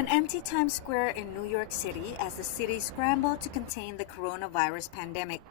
An empty Times Square in New York City as the city scrambled to contain the coronavirus pandemic.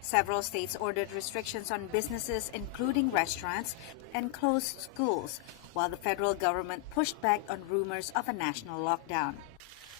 Several states ordered restrictions on businesses, including restaurants, and closed schools, while the federal government pushed back on rumors of a national lockdown.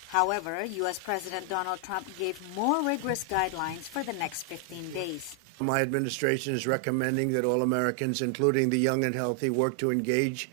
However, U.S. President Donald Trump gave more rigorous guidelines for the next 15 days. My administration is recommending that all Americans, including the young and healthy, work to engage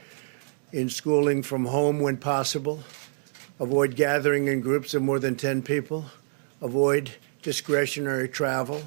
in schooling from home when possible, avoid gathering in groups of more than 10 people, avoid discretionary travel,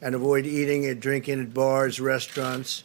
and avoid eating and drinking at bars, restaurants,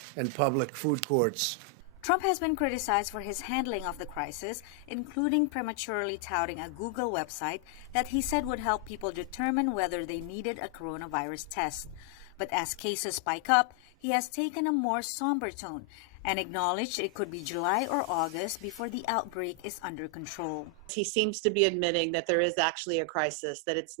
and public food courts. Trump has been criticized for his handling of the crisis, including prematurely touting a Google website that he said would help people determine whether they needed a coronavirus test. But as cases spike up, he has taken a more somber tone and acknowledged it could be July or August before the outbreak is under control. He seems to be admitting that there is actually a crisis, that it's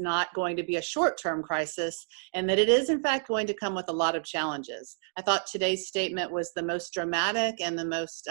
not going to be a short-term crisis, and that it is in fact going to come with a lot of challenges. I thought today's statement was the most dramatic and the most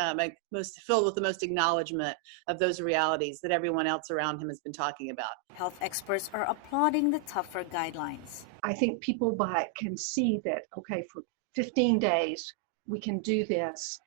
filled with the most acknowledgement of those realities that everyone else around him has been talking about. Health experts are applauding the tougher guidelines. I think people can see that, okay, for 15 days, we can do this.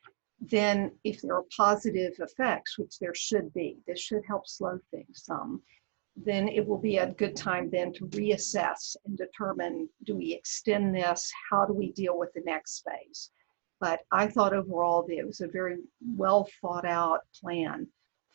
Then if there are positive effects, which there should be, this should help slow things some, then it will be a good time then to reassess and determine, do we extend this? How do we deal with the next phase? But I thought overall that it was a very well thought out plan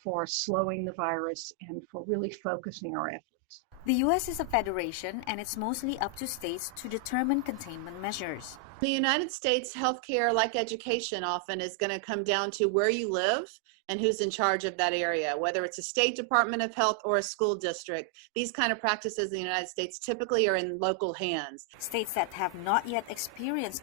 for slowing the virus and for really focusing our efforts. The U.S. is a federation, and it's mostly up to states to determine containment measures. In the United States, healthcare, like education, often is going to come down to where you live and who's in charge of that area, whether it's a state department of health or a school district. These kind of practices in the United States typically are in local hands. States that have not yet experienced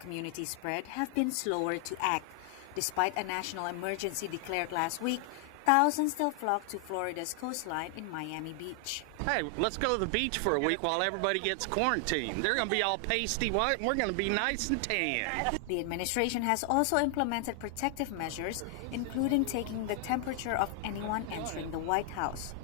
community spread have been slower to act. Despite a national emergency declared last week, thousands still flock to Florida's coastline in Miami Beach. Hey, let's go to the beach for a week while everybody gets quarantined. They're going to be all pasty white and we're going to be nice and tan. The administration has also implemented protective measures, including taking the temperature of anyone entering the White House.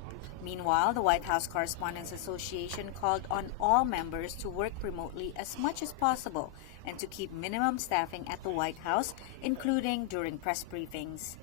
Meanwhile, the White House Correspondents Association called on all members to work remotely as much as possible and to keep minimum staffing at the White House, including during press briefings.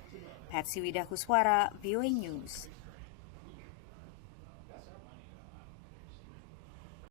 Patsy Widakuswara, VOA News.